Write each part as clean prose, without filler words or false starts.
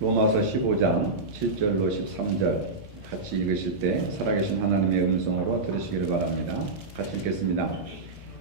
로마서 15장 7절로 13절 같이 읽으실 때 살아계신 하나님의 음성으로 들으시기를 바랍니다. 같이 읽겠습니다.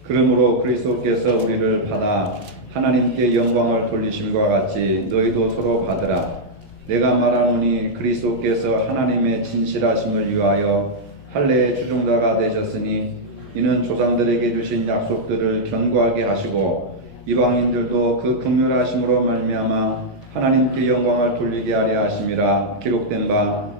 그러므로 그리스도께서 우리를 받아 하나님께 영광을 돌리심과 같이 너희도 서로 받으라. 내가 말하노니 그리스도께서 하나님의 진실하심을 위하여 할례의 주종자가 되셨으니 이는 조상들에게 주신 약속들을 견고하게 하시고 이방인들도 그 긍휼하심으로 말미암아 하나님께 영광을 돌리게 하려 하심이라. 기록된 바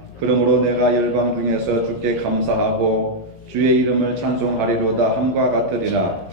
그러므로 내가 열방 중에서 주께 감사하고 주의 이름을 찬송하리로다 함과 같으리라.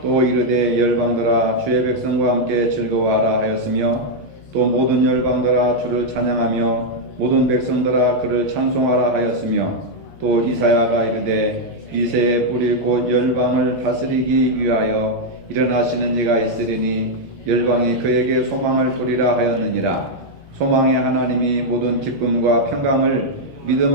또 이르되 열방들아 주의 백성과 함께 즐거워하라 하였으며 또 모든 열방들아 주를 찬양하며 모든 백성들아 그를 찬송하라 하였으며 또 이사야가 이르되 이새의 뿌리 곧 열방을 다스리기 위하여 일어나시는 이가 있으리니 열방이 그에게 소망을 두리라 하였느니라. 소망의 하나님이 모든 기쁨과 평강을 믿음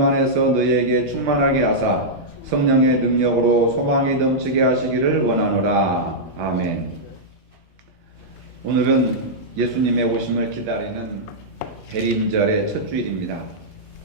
안에서 너희에게 충만하게 하사 성령의 능력으로 소망이 넘치게 하시기를 원하노라. 아멘. 오늘은 예수님의 오심을 기다리는 대림절의 첫 주일입니다.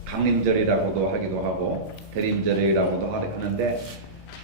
강림절이라고도 하기도 하고 대림절이라고도 하는데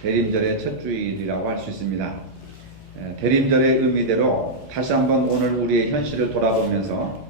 대림절의 첫 주일이라고 할 수 있습니다. 대림절의 의미대로 다시 한번 오늘 우리의 현실을 돌아보면서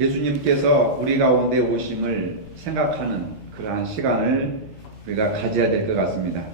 예수님께서 우리 가운데 오심을 생각하는 그러한 시간을 우리가 가져야 될 것 같습니다.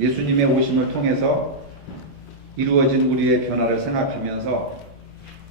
예수님의 오심을 통해서 이루어진 우리의 변화를 생각하면서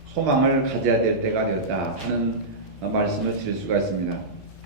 소망을 가져야 될 때가 되었다 하는 말씀을 드릴 수가 있습니다.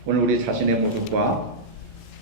오늘 우리 자신의 모습과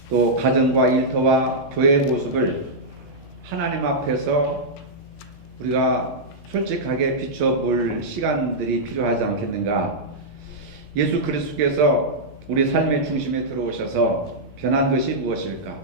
또 가정과 일터와 교회의 모습을 하나님 앞에서 우리가 솔직하게 비춰볼 시간들이 필요하지 않겠는가. 예수 그리스도께서 우리 삶의 중심에 들어오셔서 변한 것이 무엇일까?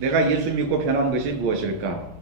내가 예수 믿고 변한 것이 무엇일까?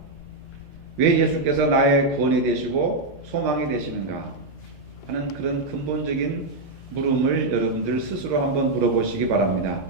왜 예수께서 나의 구원이 되시고 소망이 되시는가 하는 그런 근본적인 물음을 여러분들 스스로 한번 물어보시기 바랍니다.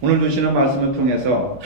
오늘 주시는 말씀을 통해서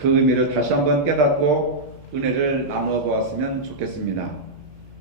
그 의미를 다시 한번 깨닫고 은혜를 나누어 보았으면 좋겠습니다.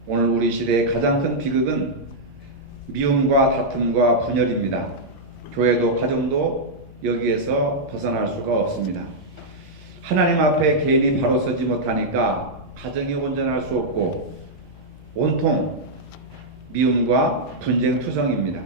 오늘 우리 시대의 가장 큰 비극은 미움과 다툼과 분열입니다. 교회도 가정도 여기에서 벗어날 수가 없습니다. 하나님 앞에 개인이 바로 서지 못하니까 가정이 온전할 수 없고 온통 미움과 분쟁투성입니다.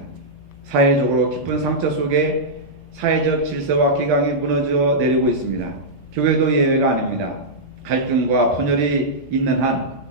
사회적으로 깊은 상처 속에 사회적 질서와 기강이 무너져 내리고 있습니다. 교회도 예외가 아닙니다. 갈등과 분열이 있는 한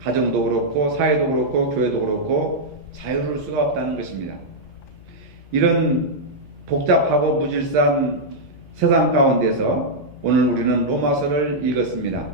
가정도 그렇고 사회도 그렇고 교회도 그렇고 자유로울 수가 없다는 것입니다. 이런 복잡하고 무질서한 세상 가운데서 오늘 우리는 로마서를 읽었습니다.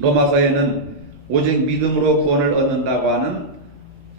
로마서에는 오직 믿음으로 구원을 얻는다고 하는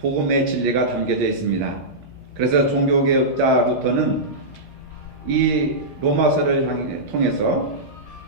복음의 진리가 담겨져 있습니다. 그래서 종교개혁자 루터는 이 로마서를 통해서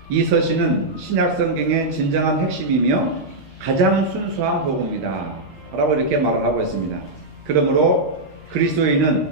이 서신은 신약성경의 진정한 핵심이며 가장 순수한 복음이다 라고 이렇게 말을 하고 있습니다. 그러므로 그리스도인은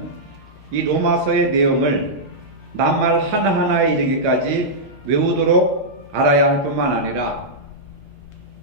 이 로마서의 내용을 낱말 하나하나에 이르기까지 외우도록 알아야 할 뿐만 아니라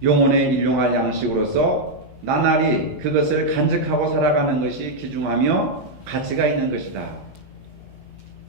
영혼에 일용할 양식으로서 나날이 그것을 간직하고 살아가는 것이 귀중하며 가치가 있는 것이다.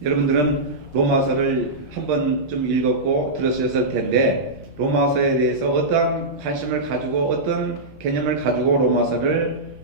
여러분들은 로마서를 한 번쯤 읽었고 들으셨을 텐데 로마서에 대해서 어떤 관심을 가지고 어떤 개념을 가지고 로마서를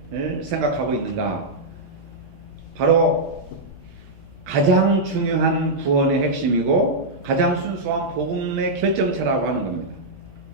생각하고 있는가? 바로 가장 중요한 구원의 핵심이고 가장 순수한 복음의 결정체라고 하는 겁니다.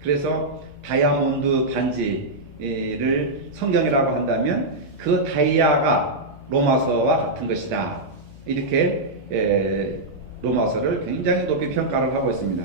그래서 다이아몬드 반지를 성경이라고 한다면 그 다이아가 로마서와 같은 것이다. 이렇게 로마서를 굉장히 높이 평가를 하고 있습니다.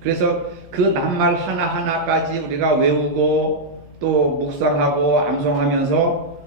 그래서 그 낱말 하나하나까지 우리가 외우고 또 묵상하고 암송하면서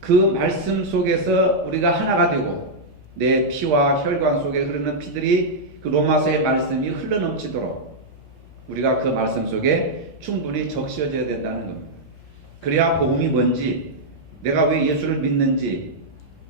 그 말씀 속에서 우리가 하나가 되고 내 피와 혈관 속에 흐르는 피들이 그 로마서의 말씀이 흘러넘치도록 우리가 그 말씀 속에 충분히 적셔져야 된다는 겁니다. 그래야 복음이 뭔지 내가 왜 예수를 믿는지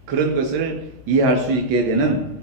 그런 것을 이해할 수 있게 되는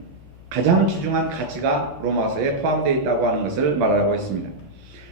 가장 귀중한 가치가 로마서에 포함되어 있다고 하는 것을 말하고 있습니다.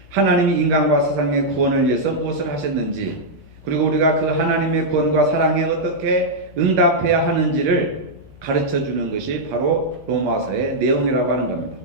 하나님이 인간과 세상의 구원을 위해서 무엇을 하셨는지 그리고 우리가 그 하나님의 구원과 사랑에 어떻게 응답해야 하는지를 가르쳐 주는 것이 바로 로마서의 내용이라고 하는 겁니다.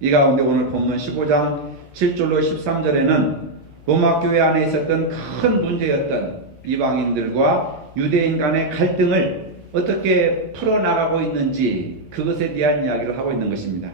이 가운데 오늘 본문 15장 7절로 13절에는 로마 교회 안에 있었던 큰 문제였던 이방인들과 유대인 간의 갈등을 어떻게 풀어나가고 있는지 그것에 대한 이야기를 하고 있는 것입니다.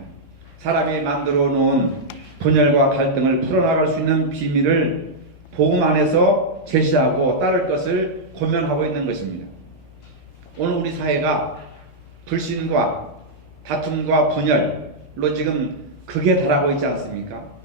사람이 만들어 놓은 분열과 갈등을 풀어나갈 수 있는 비밀을 복음 안에서 제시하고 따를 것을 고면하고 있는 것입니다. 오늘 우리 사회가 불신과 다툼과 분열로 지금 극에 달하고 있지 않습니까?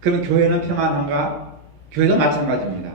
그러면 교회는 평안한가? 교회도 마찬가지입니다.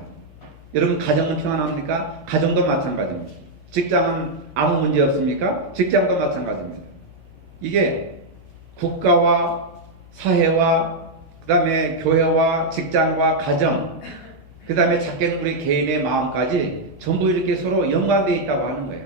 여러분 가정은 평안합니까? 가정도 마찬가지입니다. 직장은 아무 문제 없습니까? 직장도 마찬가지입니다. 이게 국가와 사회와 그 다음에 교회와 직장과 가정 그 다음에 작게는 우리 개인의 마음까지 전부 이렇게 서로 연관되어 있다고 하는 거예요.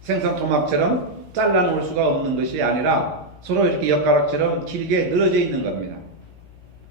생선토막처럼 잘라놓을 수가 없는 것이 아니라 서로 이렇게 엿가락처럼 길게 늘어져 있는 겁니다.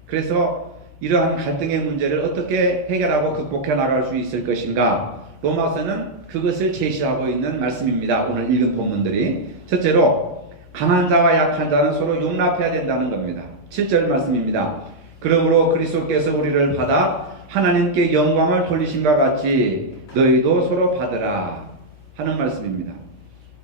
그래서 이러한 갈등의 문제를 어떻게 해결하고 극복해 나갈 수 있을 것인가? 로마서는 그것을 제시하고 있는 말씀입니다. 오늘 읽은 본문들이. 첫째로 강한 자와 약한 자는 서로 용납해야 된다는 겁니다. 7절 말씀입니다. 그러므로 그리스도께서 우리를 받아 하나님께 영광을 돌리심과 같이 너희도 서로 받으라 하는 말씀입니다.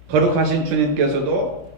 거룩하신 주님께서도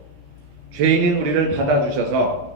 죄인인 우리를 받아주셔서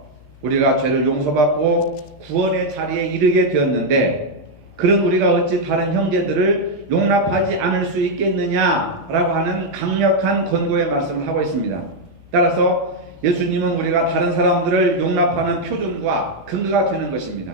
우리가 죄를 용서받고 구원의 자리에 이르게 되었는데 그런 우리가 어찌 다른 형제들을 용납하지 않을 수 있겠느냐라고 하는 강력한 권고의 말씀을 하고 있습니다. 따라서 예수님은 우리가 다른 사람들을 용납하는 표준과 근거가 되는 것입니다.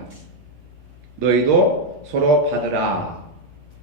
너희도 서로 받으라.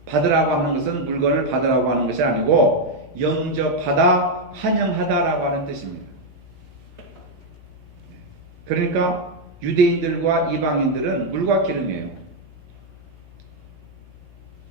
받으라고 하는 것은 물건을 받으라고 하는 것이 아니고 영접하다, 환영하다라고 하는 뜻입니다. 그러니까 유대인들과 이방인들은 물과 기름이에요.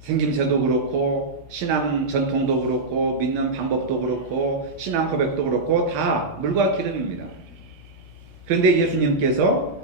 생김새도 그렇고 신앙 전통도 그렇고 믿는 방법도 그렇고 신앙 고백도 그렇고 다 물과 기름입니다. 그런데 예수님께서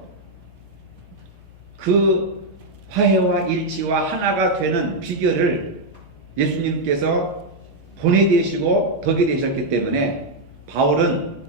그 화해와 일치와 하나가 되는 비결을 예수님께서 본이 되시고 덕이 되셨기 때문에 바울은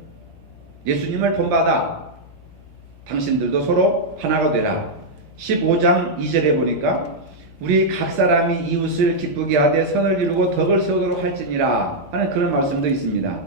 예수님을 본받아 당신들도 서로 하나가 되라. 15장 2절에 보니까 우리 각 사람이 이웃을 기쁘게 하되 선을 이루고 덕을 세우도록 할지니라 하는 그런 말씀도 있습니다.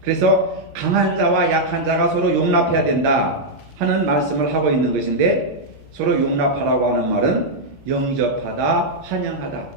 그래서 강한 자와 약한 자가 서로 용납해야 된다 하는 말씀을 하고 있는 것인데 서로 용납하라고 하는 말은 영접하다, 환영하다.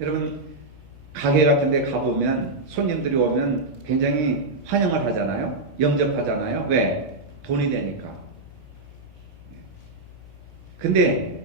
여러분 가게 같은 데 가보면 손님들이 오면 굉장히 환영을 하잖아요. 영접하잖아요. 왜? 돈이 되니까. 근데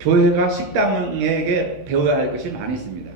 교회가 식당에게 배워야 할 것이 많이 있습니다.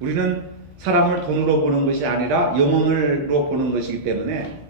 우리는 사람을 돈으로 보는 것이 아니라 영혼으로 보는 것이기 때문에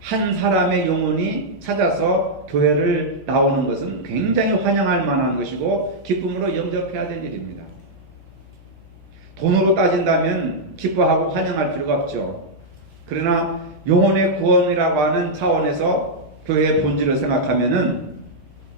한 사람의 영혼이 찾아서 교회를 나오는 것은 굉장히 환영할 만한 것이고 기쁨으로 영접해야 될 일입니다. 돈으로 따진다면 기뻐하고 환영할 필요가 없죠. 그러나 영혼의 구원이라고 하는 차원에서 교회의 본질을 생각하면은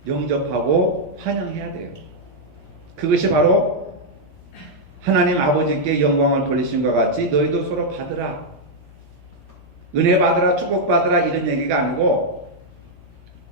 영접하고 환영해야 돼요. 그것이 바로 하나님 아버지께 영광을 돌리심과 같이 너희도 서로 받으라. 은혜 받으라, 축복 받으라 이런 얘기가 아니고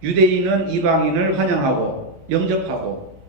유대인은 이방인을 환영하고 영접하고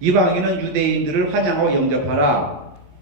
이방인은 유대인들을 환영하고 영접하라.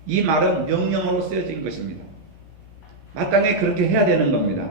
이 말은 명령어로 쓰여진 것입니다. 마땅히 그렇게 해야 되는 겁니다.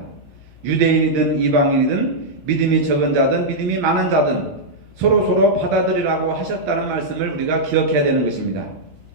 유대인이든 이방인이든 믿음이 적은 자든 믿음이 많은 자든 서로 받아들이라고 하셨다는 말씀을 우리가 기억해야 되는 것입니다.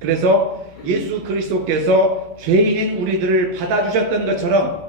그래서 예수 그리스도께서 죄인인 우리들을 받아주셨던 것처럼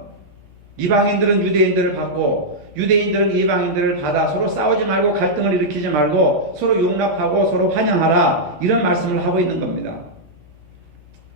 이방인들은 유대인들을 받고 유대인들은 이방인들을 받아 서로 싸우지 말고 갈등을 일으키지 말고 서로 용납하고 서로 환영하라 이런 말씀을 하고 있는 겁니다.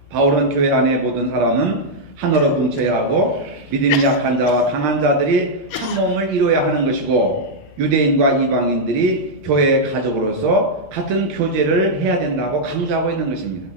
바울은 교회 안에 모든 사람은 하나로 뭉쳐야 하고 믿음이 약한 자와 강한 자들이 한 몸을 이루어야 하는 것이고 유대인과 이방인들이 교회의 가족으로서 같은 교제를 해야 된다고 강조하고 있는 것입니다.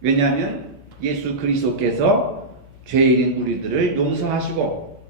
왜냐하면 예수 그리스도께서 죄인인 우리들을 용서하시고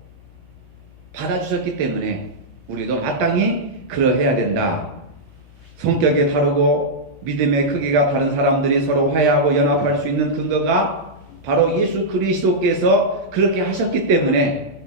받아주셨기 때문에 우리도 마땅히 그러해야 된다. 성격이 다르고 믿음의 크기가 다른 사람들이 서로 화해하고 연합할 수 있는 근거가 바로 예수 그리스도께서 그렇게 하셨기 때문에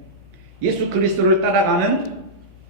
예수 그리스도를 따라가는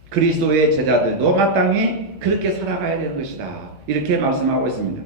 그리스도의 제자들도 마땅히 그렇게 살아가야 되는 것이다. 이렇게 말씀하고 있습니다.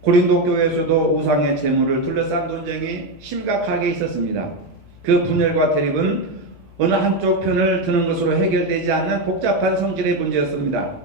고린도 교회에서도 우상의 제물을 둘러싼 논쟁이 심각하게 있었습니다. 그 분열과 대립은 어느 한쪽 편을 드는 것으로 해결되지 않는 복잡한 성질의 문제였습니다.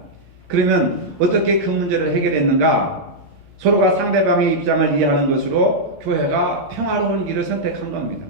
그러면 어떻게 그 문제를 해결했는가? 서로가 상대방의 입장을 이해하는 것으로 교회가 평화로운 길을 선택한 겁니다.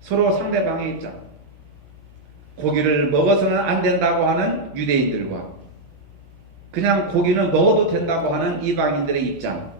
서로 상대방의 입장. 고기를 먹어서는 안 된다고 하는 유대인들과 그냥 고기는 먹어도 된다고 하는 이방인들의 입장.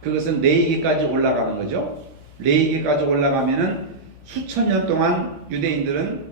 그것은 레위기까지 올라가는 거죠. 레위기까지 올라가면은 수천 년 동안 유대인들은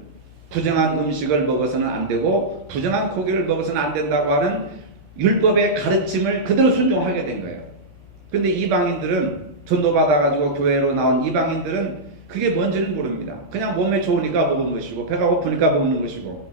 부정한 음식을 먹어서는 안 되고 부정한 고기를 먹어서는 안 된다고 하는 율법의 가르침을 그대로 순종하게 된 거예요. 근데 이방인들은 전도 받아가지고 교회로 나온 이방인들은 그게 뭔지는 모릅니다. 그냥 몸에 좋으니까 먹은 것이고 배가 고프니까 먹는 것이고.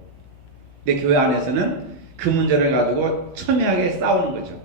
근데 교회 안에서는 그 문제를 가지고 첨예하게 싸우는 거죠.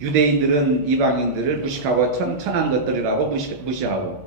유대인들은 이방인들을 무식하고 천한 것들이라고 무시하고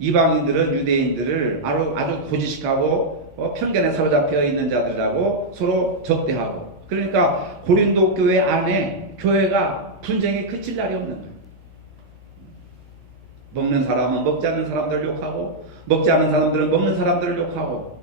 이방인들은 유대인들을 아주 고지식하고 편견에 사로잡혀 있는 자들이라고 서로 적대하고. 그러니까 고린도 교회 안에 교회가 분쟁이 그칠 날이 없는 거예요. 먹는 사람은 먹지 않는 사람들을 욕하고 먹지 않는 사람들은 먹는 사람들을 욕하고.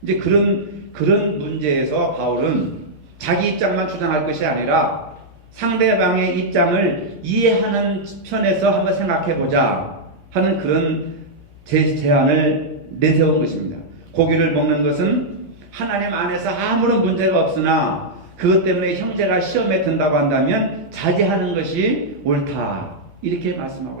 이제 그런 문제에서 바울은 자기 입장만 주장할 것이 아니라 상대방의 입장을 이해하는 편에서 한번 생각해 보자 하는 그런 제안을 내세운 것입니다. 고기를 먹는 것은 하나님 안에서 아무런 문제가 없으나 그것 때문에 형제가 시험에 든다고 한다면 자제하는 것이 옳다. 이렇게 말씀하고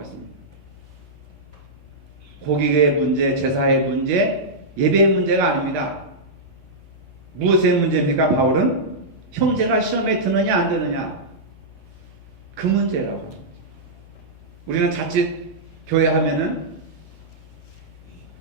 있습니다. 고기의 문제, 제사의 문제, 예배의 문제가 아닙니다. 무엇의 문제입니까? 바울은 형제가 시험에 드느냐 안 드느냐 그 문제라고. 우리는 자칫 교회 하면은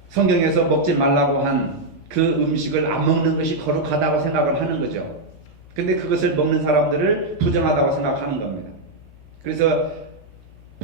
성경에서 먹지 말라고 한 그 음식을 안 먹는 것이 거룩하다고 생각을 하는 거죠. 근데 그것을 먹는 사람들을 부정하다고 생각하는 겁니다. 그래서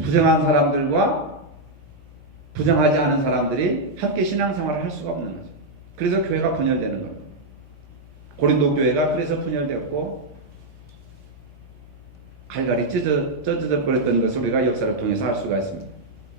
부정한 사람들과 부정하지 않은 사람들이 함께 신앙생활을 할 수가 없는 거죠. 그래서 교회가 분열되는 겁니다. 고린도 교회가 그래서 분열되었고 갈갈이 찢어져 버렸던 것을 우리가 역사를 통해서 알 수가 있습니다.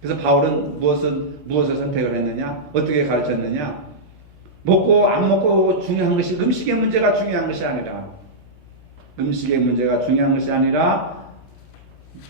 그래서 바울은 무엇을 선택을 했느냐? 어떻게 가르쳤느냐? 먹고 안 먹고 중요한 것이 음식의 문제가 중요한 것이 아니라 음식의 문제가 중요한 것이 아니라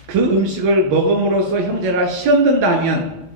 그 음식을 먹음으로써 형제가 시험든다면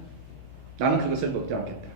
나는 그것을 먹지 않겠다.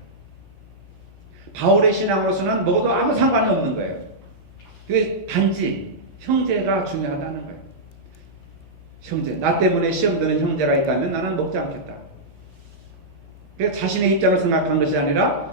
바울의 신앙으로서는 먹어도 아무 상관이 없는 거예요. 그게 단지 형제가 중요하다는 거예요. 형제, 나 때문에 시험드는 형제가 있다면 나는 먹지 않겠다. 그러니까 자신의 입장을 생각한 것이 아니라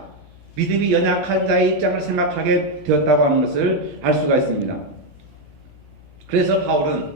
믿음이 연약한 자의 입장을 생각하게 되었다고 하는 것을 알 수가 있습니다. 그래서 바울은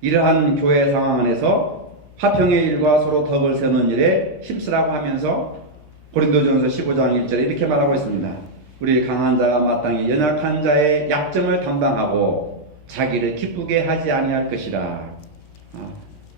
이러한 교회 상황 안에서 화평의 일과 서로 덕을 세우는 일에 힘쓰라고 하면서 고린도전서 15장 1절에 이렇게 말하고 있습니다. 우리 강한 자가 마땅히 연약한 자의 약점을 담당하고 자기를 기쁘게 하지 아니할 것이라.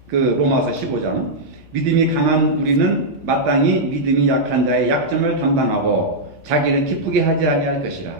그 로마서 15장. 믿음이 강한 우리는 마땅히 믿음이 약한 자의 약점을 담당하고 자기를 기쁘게 하지 아니할 것이라.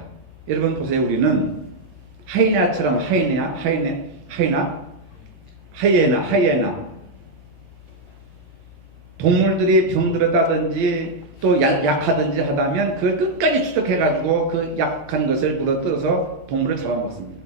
여러분 보세요. 우리는 하이에나처럼 하이에나 동물들이 병들었다든지 또 약하든지 하다면 그걸 끝까지 추적해가지고 그 약한 것을 물어뜯어서 동물을 잡아먹습니다.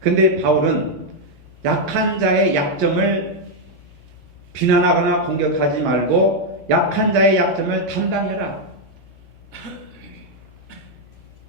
근데 바울은 약한 자의 약점을 비난하거나 공격하지 말고 약한 자의 약점을 담당해라.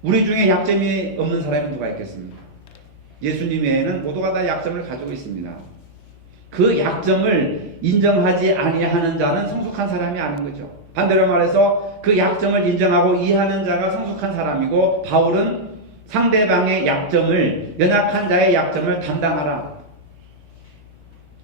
우리 중에 약점이 없는 사람이 누가 있겠습니까? 예수님 외에는 모두가 다 약점을 가지고 있습니다. 그 약점을 인정하지 아니하는 자는 성숙한 사람이 아닌 거죠. 반대로 말해서 그 약점을 인정하고 이해하는 자가 성숙한 사람이고, 바울은 상대방의 약점을, 연약한 자의 약점을 담당하라.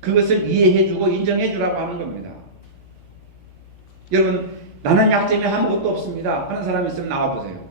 그것을 이해해주고 인정해주라고 하는 겁니다. 여러분, 나는 약점이 아무것도 없습니다 하는 사람이 있으면 나와보세요.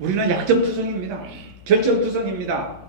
우리는 약점투성입니다. 결점투성입니다.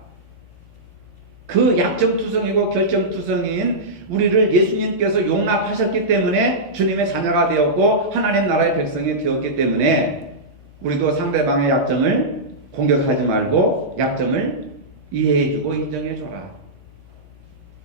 그 약점투성이고 결점투성인 우리를 예수님께서 용납하셨기 때문에 주님의 자녀가 되었고 하나님 나라의 백성이 되었기 때문에 우리도 상대방의 약점을 공격하지 말고 약점을 이해해주고 인정해줘라.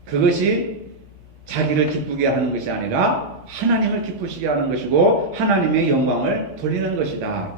그것이 자기를 기쁘게 하는 것이 아니라 하나님을 기쁘시게 하는 것이고 하나님의 영광을 돌리는 것이다.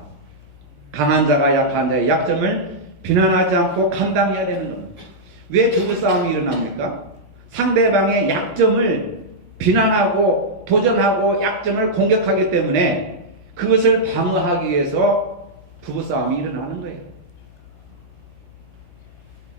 강한 자가 약한 자의 약점을 비난하지 않고 감당해야 되는 겁니다. 왜 부부싸움이 일어납니까? 상대방의 약점을 비난하고 도전하고 약점을 공격하기 때문에 그것을 방어하기 위해서 부부싸움이 일어나는 거예요.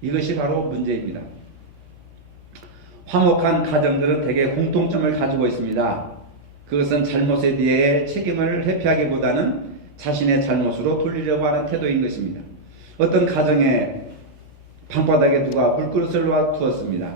이것이 바로 문제입니다. 화목한 가정들은 대개 공통점을 가지고 있습니다. 그것은 잘못에 대해 책임을 회피하기보다는 자신의 잘못으로 돌리려고 하는 태도인 것입니다. 어떤 가정에 방바닥에 누가 물그릇을 놔두었습니다.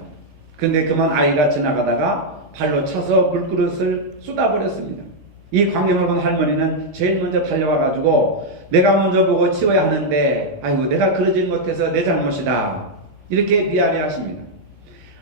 그런데 그만 아이가 지나가다가 발로 차서 물그릇을 쏟아버렸습니다. 이 광경을 본 할머니는 제일 먼저 달려와가지고 내가 먼저 보고 치워야 하는데 아이고 내가 그러지 못해서 내 잘못이다. 이렇게 미안해하십니다.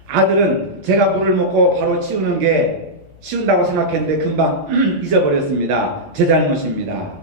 아들은 제가 물을 먹고 바로 치운다고 생각했는데 금방 잊어버렸습니다. 제 잘못입니다.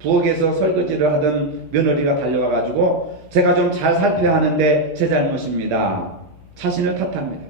부엌에서 설거지를 하던 며느리가 달려와가지고 제가 좀 잘 살펴야 하는데 제 잘못입니다. 자신을 탓합니다.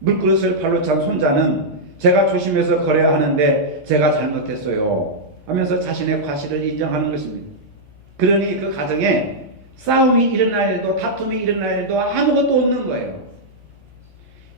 물그릇을 발로 찬 손자는 제가 조심해서 걸어야 하는데 제가 잘못했어요 하면서 자신의 과실을 인정하는 것입니다. 그러니 그 가정에 싸움이 일어날 일도 다툼이 일어날 일도 아무것도 없는 거예요.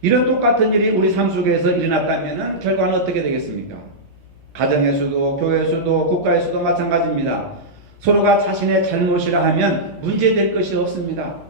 이런 똑같은 일이 우리 삶 속에서 일어났다면 결과는 어떻게 되겠습니까? 가정에서도 교회에서도 국가에서도 마찬가지입니다. 서로가 자신의 잘못이라 하면 문제될 것이 없습니다.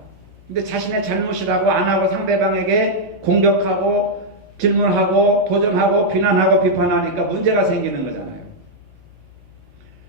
근데 자신의 잘못이라고 안 하고 상대방에게 공격하고 질문하고 도전하고 비난하고 비판하니까 문제가 생기는 거잖아요.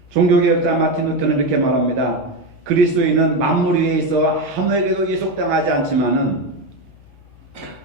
종교개혁자 마틴 루터는 이렇게 말합니다. 그리스도인은 만물 위에 있어 아무에게도 예속당하지 않지만은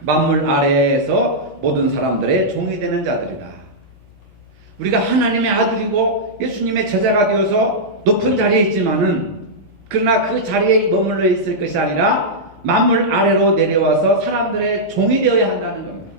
만물 아래에서 모든 사람들의 종이 되는 자들이다. 우리가 하나님의 아들이고 예수님의 제자가 되어서 높은 자리에 있지만은 그러나 그 자리에 머물러 있을 것이 아니라 만물 아래로 내려와서 사람들의 종이 되어야 한다는 겁니다.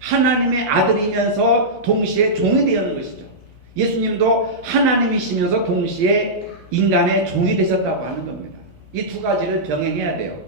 하나님의 아들이면서 동시에 종이 되는 것이죠. 예수님도 하나님이시면서 동시에 인간의 종이 되셨다고 하는 겁니다. 이 두 가지를 병행해야 돼요.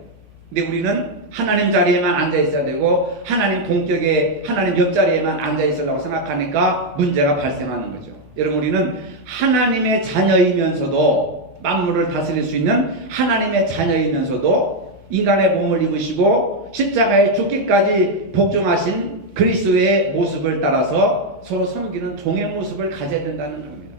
근데 우리는 하나님 자리에만 앉아 있어야 되고 하나님 동격에 하나님 옆자리에만 앉아 있으려고 생각하니까 문제가 발생하는 거죠. 여러분 우리는 하나님의 자녀이면서도 만물을 다스릴 수 있는 하나님의 자녀이면서도 인간의 몸을 입으시고 십자가에 죽기까지 복종하신 그리스도의 모습을 따라서 서로 섬기는 종의 모습을 가져야 된다는 겁니다.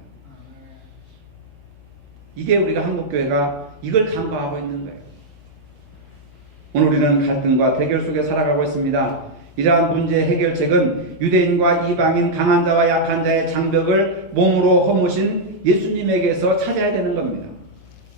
이게 우리가 한국교회가 이걸 간과하고 있는 거예요. 오늘 우리는 갈등과 대결 속에 살아가고 있습니다. 이러한 문제 해결책은 유대인과 이방인, 강한 자와 약한 자의 장벽을 몸으로 허무신 예수님에게서 찾아야 되는 겁니다.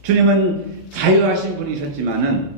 주님은 자유하신 분이셨지만은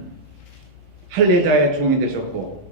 할례자의 종이 되셨고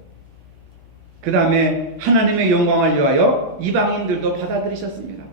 그 다음에 하나님의 영광을 위하여 이방인들도 받아들이셨습니다.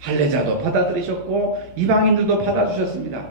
할례자도 받아들이셨고 이방인들도 받아주셨습니다.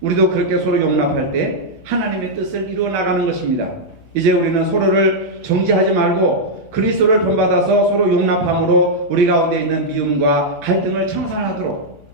우리도 그렇게 서로 용납할 때 하나님의 뜻을 이루어 나가는 것입니다. 이제 우리는 서로를 정죄하지 말고 그리스도를 본받아서 서로 용납함으로 우리 가운데 있는 미움과 갈등을 청산하도록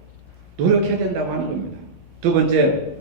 노력해야 된다고 하는 겁니다. 두 번째,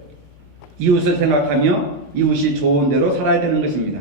이웃을 생각하며 이웃이 좋은 대로 살아야 되는 것입니다.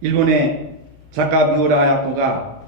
일본의 작가 미우라 야코가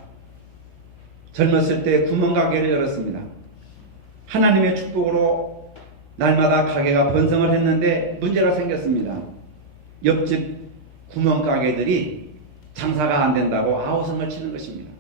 젊었을 때 구멍가게를 열었습니다. 하나님의 축복으로 날마다 가게가 번성을 했는데 문제가 생겼습니다. 옆집 구멍가게들이 장사가 안 된다고 아우성을 치는 것입니다.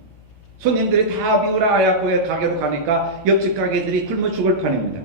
손님들이 다 미우라 아야코의 가게로 가니까 옆집 가게들이 굶어 죽을 판입니다.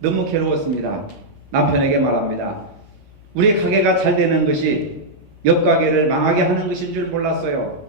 너무 괴로웠습니다. 남편에게 말합니다. 우리 가게가 잘 되는 것이 옆 가게를 망하게 하는 것인 줄 몰랐어요.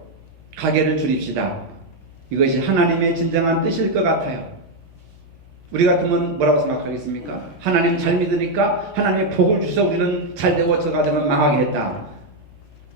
가게를 줄입시다. 이것이 하나님의 진정한 뜻일 것 같아요. 우리 같으면 뭐라고 생각하겠습니까? 하나님 잘 믿으니까 하나님의 복을 주셔서 우리는 잘 되고 저 가정은 망하게 했다.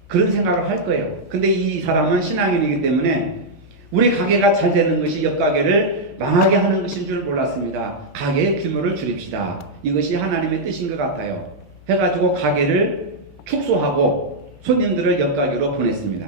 그런 생각을 할 거예요. 근데 이 사람은 신앙인이기 때문에 우리 가게가 잘 되는 것이 옆 가게를 망하게 하는 것인 줄 몰랐습니다. 가게의 규모를 줄입시다. 이것이 하나님의 뜻인 것 같아요. 해가지고 가게를 축소하고 손님들을 옆 가게로 보냈습니다.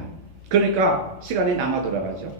그러니까 시간이 남아 돌아가죠.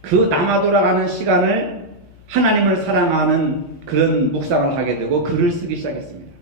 그 남아 돌아가는 시간을 하나님을 사랑하는 그런 묵상을 하게 되고 글을 쓰기 시작했습니다.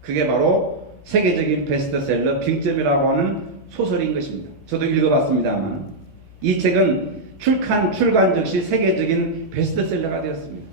그게 바로 세계적인 베스트셀러 빙점이라고 하는 소설인 것입니다. 저도 읽어봤습니다만 이 책은 출간 즉시 세계적인 베스트셀러가 되었습니다.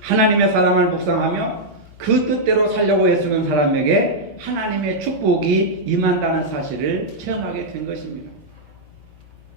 하나님의 사랑을 묵상하며 그 뜻대로 살려고 애쓰는 사람에게 하나님의 축복이 임한다는 사실을 체험하게 된 것입니다.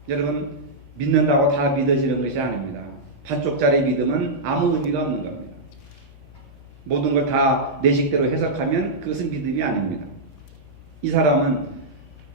여러분, 믿는다고 다 믿어지는 것이 아닙니다. 반쪽짜리 믿음은 아무 의미가 없는 겁니다. 모든 걸 다 내 식대로 해석하면 그것은 믿음이 아닙니다. 이 사람은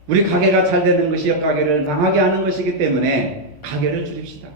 우리 가게가 잘 되는 것이 옆 가게를 망하게 하는 것이기 때문에 가게를 줄입시다.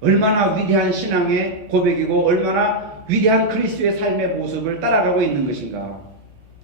얼마나 위대한 신앙의 고백이고 얼마나 위대한 그리스도의 삶의 모습을 따라가고 있는 것인가.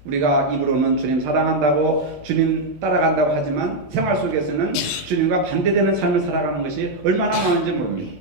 우리가 입으로는 주님 사랑한다고 주님 따라간다고 하지만 생활 속에서는 주님과 반대되는 삶을 살아가는 것이 얼마나 많은지 모릅니다.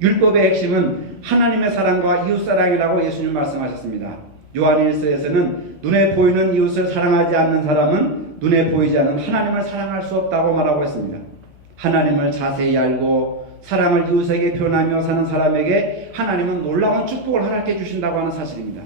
율법의 핵심은 하나님의 사랑과 이웃사랑이라고 예수님 말씀하셨습니다. 요한일서에서는 눈에 보이는 이웃을 사랑하지 않는 사람은 눈에 보이지 않는 하나님을 사랑할 수 없다고 말하고 있습니다. 하나님을 자세히 알고 사랑을 이웃에게 표현하며 사는 사람에게 하나님은 놀라운 축복을 허락해 주신다고 하는 사실입니다.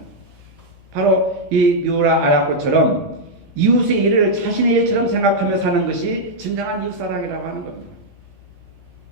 바로 이 뮤라 아야코처럼 이웃의 일을 자신의 일처럼 생각하며 사는 것이 진정한 이웃사랑이라고 하는 겁니다.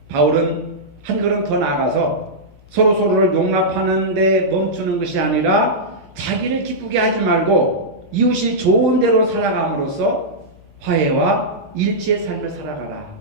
바울은 한 걸음 더 나아가서 서로를 용납하는 데 멈추는 것이 아니라 자기를 기쁘게 하지 말고 이웃이 좋은 대로 살아감으로써 화해와 일치의 삶을 살아가라.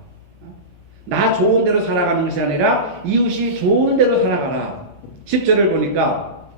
나 좋은 대로 살아가는 것이 아니라 이웃이 좋은 대로 살아가라. 10절을 보니까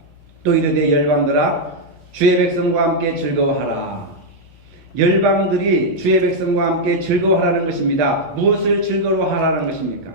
또 이르되 열방들아 주의 백성과 함께 즐거워하라. 열방들이 주의 백성과 함께 즐거워하라는 것입니다. 무엇을 즐거워하라는 것입니까?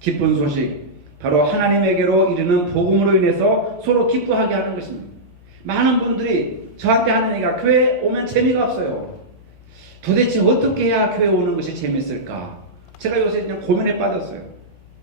기쁜 소식, 바로 하나님에게로 이르는 복음으로 인해서 서로 기뻐하게 하는 것입니다. 많은 분들이 저한테 하는 얘기가 교회 오면 재미가 없어요. 도대체 어떻게 해야 교회 오는 것이 재밌을까? 제가 요새 그냥 고민에 빠졌어요.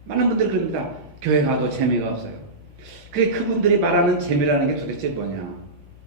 많은 분들이 그럽니다. 교회 가도 재미가 없어요. 그게 그분들이 말하는 재미라는 게 도대체 뭐냐?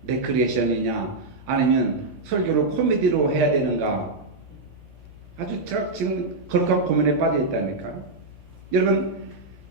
레크리에이션이냐? 아니면 설교를 코미디로 해야 되는가? 아주 제가 지금 거룩한 고민에 빠져 있다니까요. 여러분,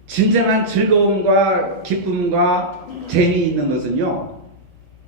진정한 즐거움과 기쁨과 재미있는 것은요,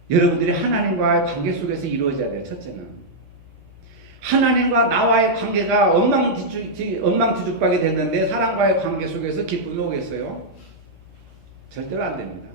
여러분들이 하나님과의 관계 속에서 이루어져야 돼요. 첫째는 하나님과 나와의 관계가 엉망뒤죽박이 됐는데 사람과의 관계 속에서 기쁨이 오겠어요? 절대로 안 됩니다.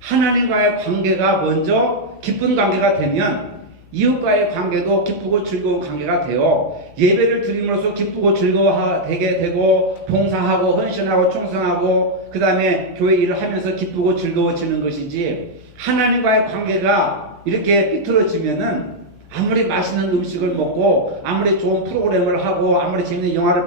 하나님과의 관계가 먼저 기쁜 관계가 되면 이웃과의 관계도 기쁘고 즐거운 관계가 되어 예배를 드림으로써 기쁘고 즐거워되게 되고 봉사하고 헌신하고 충성하고 그 다음에 교회 일을 하면서 기쁘고 즐거워지는 것이지, 하나님과의 관계가 이렇게 삐뚤어지면은 아무리 맛있는 음식을 먹고 아무리 좋은 프로그램을 하고 아무리 재밌는 영화를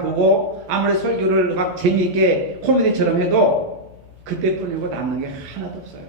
보고 아무리 설교를 막 재미있게 코미디처럼 해도 그때뿐이고 남는 게 하나도 없어요.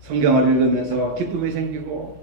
성경을 읽으면서 기쁨이 생기고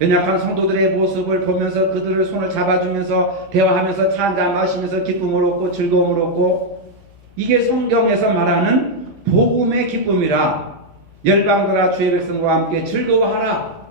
연약한 성도들의 모습을 보면서 그들을 손을 잡아주면서 대화하면서 차 한잔 마시면서 기쁨을 얻고 즐거움을 얻고, 이게 성경에서 말하는 복음의 기쁨이라. 열방들아 주의 백성과 함께 즐거워하라.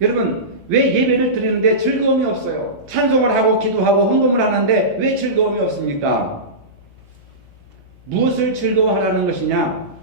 여러분, 왜 예배를 드리는데 즐거움이 없어요? 찬송을 하고 기도하고 헌금을 하는데 왜 즐거움이 없습니까? 무엇을 즐거워하라는 것이냐?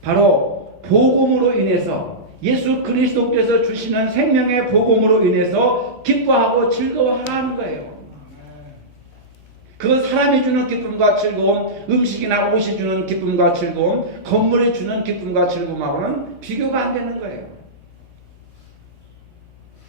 바로 복음으로 인해서, 예수 그리스도께서 주시는 생명의 복음으로 인해서 기뻐하고 즐거워하라는 거예요. 그건 사람이 주는 기쁨과 즐거움, 음식이나 옷이 주는 기쁨과 즐거움, 건물이 주는 기쁨과 즐거움하고는 비교가 안 되는 거예요.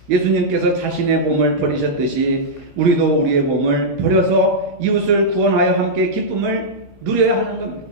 예수님께서 자신의 몸을 버리셨듯이 우리도 우리의 몸을 버려서 이웃을 구원하여 함께 기쁨을 누려야 하는 겁니다.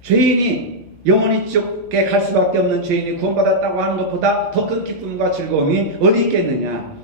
죄인이 영원히 지옥에 갈 수밖에 없는 죄인이 구원받았다고 하는 것보다 더 큰 기쁨과 즐거움이 어디 있겠느냐.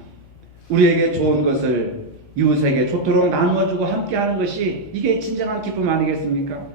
우리에게 좋은 것을 이웃에게 좋도록 나누어주고 함께하는 것이, 이게 진정한 기쁨 아니겠습니까?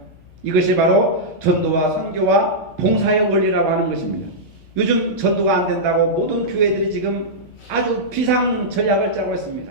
이것이 바로 전도와 선교와 봉사의 원리라고 하는 것입니다. 요즘 전도가 안 된다고 모든 교회들이 지금 아주 비상 전략을 짜고 있습니다.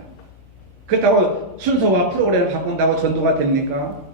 그렇다고 순서와 프로그램을 바꾼다고 전도가 됩니까?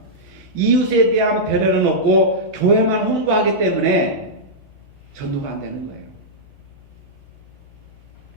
이웃에 대한 배려는 없고 교회만 홍보하기 때문에 전도가 안 되는 거예요.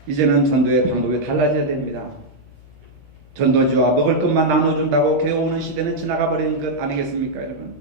이제는 전도의 방법이 달라져야 됩니다. 전도지와 먹을 것만 나눠준다고 교회 오는 시대는 지나가 버리는 것 아니겠습니까, 여러분?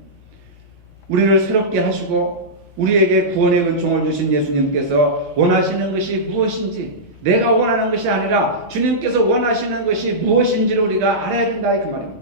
우리를 새롭게 하시고 우리에게 구원의 은총을 주신 예수님께서 원하시는 것이 무엇인지, 내가 원하는 것이 아니라 주님께서 원하시는 것이 무엇인지를 우리가 알아야 된다, 그 말입니다.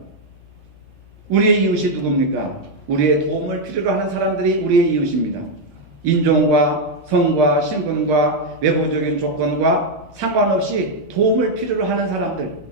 우리의 이웃이 누굽니까? 우리의 도움을 필요로 하는 사람들이 우리의 이웃입니다. 인종과 성과 신분과 외부적인 조건과 상관없이 도움을 필요로 하는 사람들.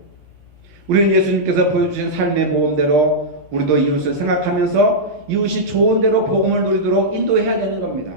우리는 예수님께서 보여주신 삶의 모범대로 우리도 이웃을 생각하면서 이웃이 좋은 대로 복음을 누리도록 인도해야 되는 겁니다.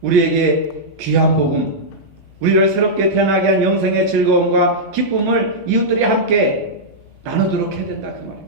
우리에게 귀한 복음, 우리를 새롭게 태어나게 한 영생의 즐거움과 기쁨을 이웃들이 함께 나누도록 해야 된다, 그 말입니다.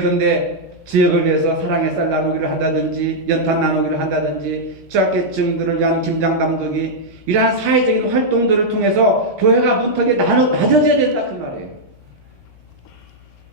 그런데 지역을 위해서 사랑의 쌀 나누기를 한다든지 연탄 나누기를 한다든지 취약계층들을 위한 김장 담그기, 이러한 사회적인 활동들을 통해서 교회가 무턱에 낮아져야 된다, 그 말이에요.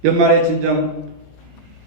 연말에 진정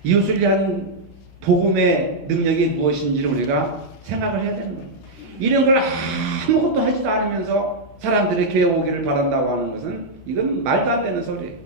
이웃을 위한 복음의 능력이 무엇인지를 우리가 생각을 해야 되는 거예요. 이런 걸 아무것도 하지도 않으면서 사람들이 교회 오기를 바란다고 하는 것은 이건 말도 안 되는 소리예요.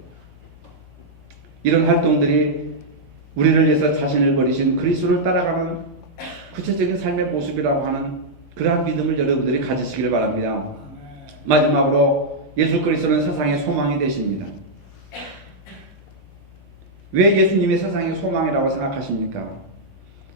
이런 활동들이 우리를 위해서 자신을 버리신 그리스도를 따라가는 구체적인 삶의 모습이라고 하는 그러한 믿음을 여러분들이 가지시기를 바랍니다. 마지막으로 예수 그리스도는 세상의 소망이 되십니다. 왜 예수님이 세상의 소망이라고 생각하십니까?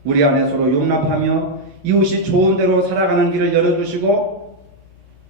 우리 안에 서로 용납하며 이웃이 좋은 대로 살아가는 길을 열어주시고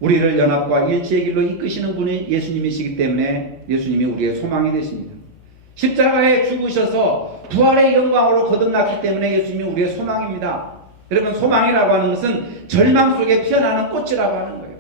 우리를 연합과 일치의 길로 이끄시는 분이 예수님이시기 때문에 예수님이 우리의 소망이 되십니다. 십자가에 죽으셔서 부활의 영광으로 거듭났기 때문에 예수님이 우리의 소망입니다. 여러분, 소망이라고 하는 것은 절망 속에 피어나는 꽃이라고 하는 거예요.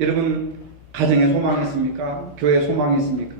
여러분, 가정에 소망이 있습니까? 교회에 소망이 있습니까?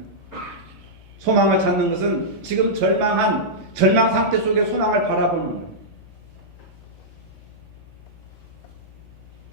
소망을 찾는 것은 지금 절망 상태 속에 소망을 바라보는 거예요.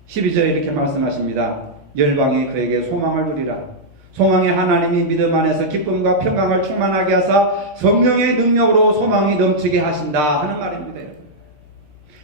12절에 이렇게 말씀하십니다. 열방이 그에게 소망을 누리라. 소망의 하나님이 믿음 안에서 기쁨과 평강을 충만하게 하사 성령의 능력으로 소망이 넘치게 하신다 하는 말입니다.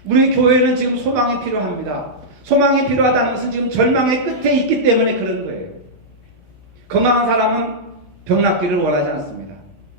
우리 교회는 지금 소망이 필요합니다. 소망이 필요하다는 것은 지금 절망의 끝에 있기 때문에 그런 거예요. 건강한 사람은 병 낫기를 원하지 않습니다.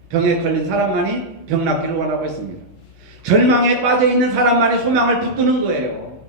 병에 걸린 사람만이 병 낫기를 원하고 있습니다. 절망에 빠져있는 사람만이 소망을 붙드는 거예요.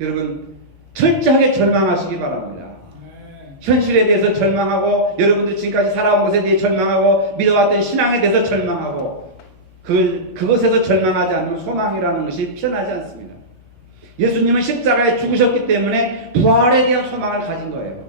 여러분, 철저하게 절망하시기 바랍니다. 현실에 대해서 절망하고 여러분들 지금까지 살아온 것에 대해 절망하고 믿어왔던 신앙에 대해서 절망하고 그것에서 절망하지 않으면 소망이라는 것이 피어나지 않습니다. 예수님은 십자가에 죽으셨기 때문에 부활에 대한 소망을 가진 거예요.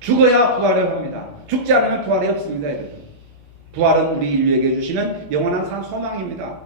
죽어야 부활을 합니다. 죽지 않으면 부활이 없습니다. 부활은 우리 인류에게 주시는 영원한 산 소망입니다.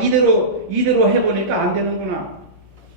이대로 해보니까 안 되는구나.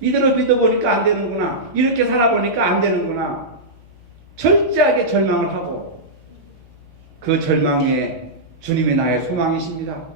이대로 믿어보니까 안 되는구나. 이렇게 살아보니까 안 되는구나. 철저하게 절망을 하고 그 절망에 주님이 나의 소망이십니다.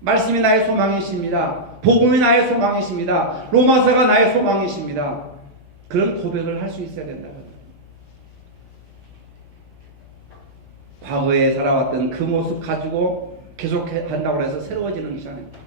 말씀이 나의 소망이십니다. 복음이 나의 소망이십니다. 로마서가 나의 소망이십니다. 그런 고백을 할 수 있어야 된다. 과거에 살아왔던 그 모습 가지고 계속 한다고 해서 새로워지는 것이 아닙니다.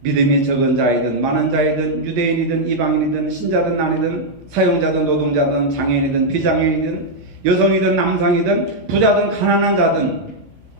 믿음이 적은 자이든 많은 자이든 유대인이든 이방인이든 신자든 아니든 사용자든 노동자든 장애인이든 비장애인이든 여성이든 남성이든 부자든 가난한 자든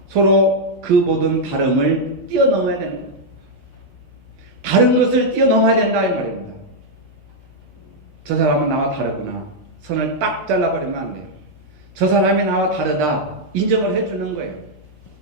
서로 그 모든 다름을 뛰어넘어야 되는 거예요. 다른 것을 뛰어넘어야 된다 이 말입니다. 저 사람은 나와 다르구나. 선을 딱 잘라버리면 안 돼요. 저 사람이 나와 다르다 인정을 해주는 거예요.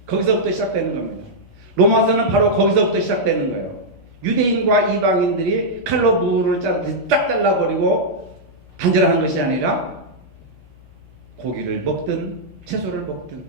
거기서부터 시작되는 겁니다. 로마서는 바로 거기서부터 시작되는 거예요. 유대인과 이방인들이 칼로 무를 딱 잘라버리고 단절하는 것이 아니라 고기를 먹든 채소를 먹든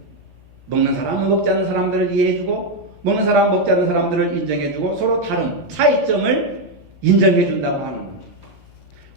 먹는 사람은 먹지 않는 사람들을 이해해주고 먹는 사람은 먹지 않는 사람들을 인정해주고 서로 다른 차이점을 인정해준다고 하는 거예요.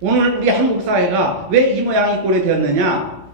오늘 우리 한국 사회가 왜 이 모양 이 꼴이 되었느냐?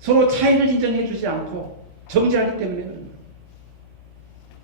서로 차이를 인정해주지 않고 정지하기 때문에 그런 거예요.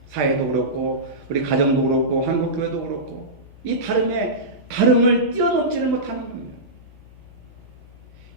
사회도 그렇고 우리 가정도 그렇고 한국 교회도 그렇고 이 다름을 뛰어넘지를 못하는 겁니다.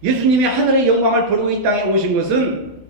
예수님이 하늘의 영광을 버리고 이 땅에 오신 것은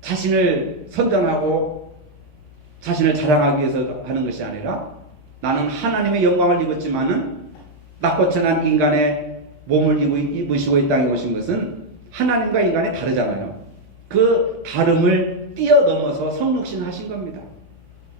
자신을 선전하고 자신을 자랑하기 위해서 하는 것이 아니라 나는 하나님의 영광을 입었지만은 낮고 천한 인간의 몸을 입으시고 이 땅에 오신 것은 하나님과 인간이 다르잖아요. 그 다름을 뛰어넘어서 성육신 하신 겁니다.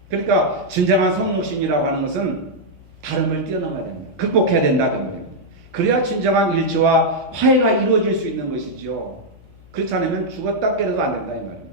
그러니까 진정한 성육신이라고 하는 것은 다름을 뛰어넘어야 됩니다. 극복해야 된다 그 말입니다. 그래야 진정한 일치와 화해가 이루어질 수 있는 것이죠. 그렇지 않으면 죽었다 깨려도 안 된다 이 말입니다.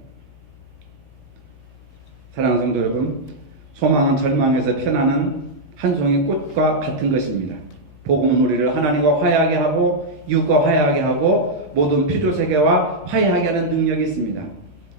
사랑하는 성도 여러분, 소망은 절망에서 피어나는 한 송이 꽃과 같은 것입니다. 복음은 우리를 하나님과 화해하게 하고 이웃과 화해하게 하고 모든 필요세계와 화해하게 하는 능력이 있습니다.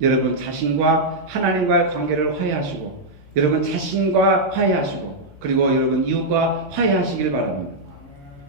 여러분 자신과 하나님과의 관계를 화해하시고 여러분 자신과 화해하시고 그리고 여러분 이웃과 화해하시길 바랍니다.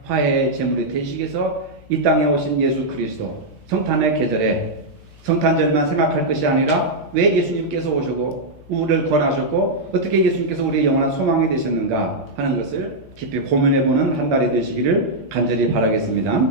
화해의 제물이 되시기 위해서 이 땅에 오신 예수 그리스도 성탄의 계절에 성탄절만 생각할 것이 아니라 왜 예수님께서 오시고 우리를 구원하셨고 어떻게 예수님께서 우리의 영원한 소망이 되셨는가 하는 것을 깊이 고민해보는 한 달이 되시기를 간절히 바라겠습니다.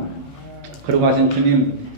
그러고 하신 주님,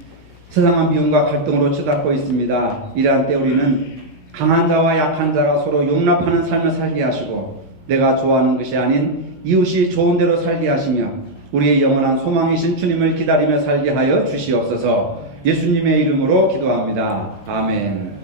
세상은 미움과 갈등으로 치닫고 있습니다. 이러한 때 우리는 강한 자와 약한 자가 서로 용납하는 삶을 살게 하시고 내가 좋아하는 것이 아닌 이웃이 좋은 대로 살게 하시며 우리의 영원한 소망이신 주님을 기다리며 살게 하여 주시옵소서. 예수님의 이름으로 기도합니다. 아멘.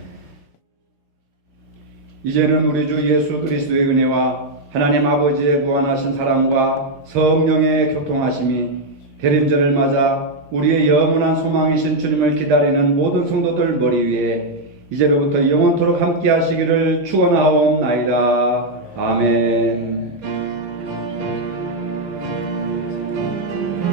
이제는 우리 주 예수 그리스도의 은혜와 하나님 아버지의 무한하신 사랑과 성령의 교통하심이 대림절을 맞아 우리의 영원한 소망이신 주님을 기다리는 모든 성도들 머리 위에 이제로부터 영원토록 함께 하시기를 축원하옵나이다. 아멘.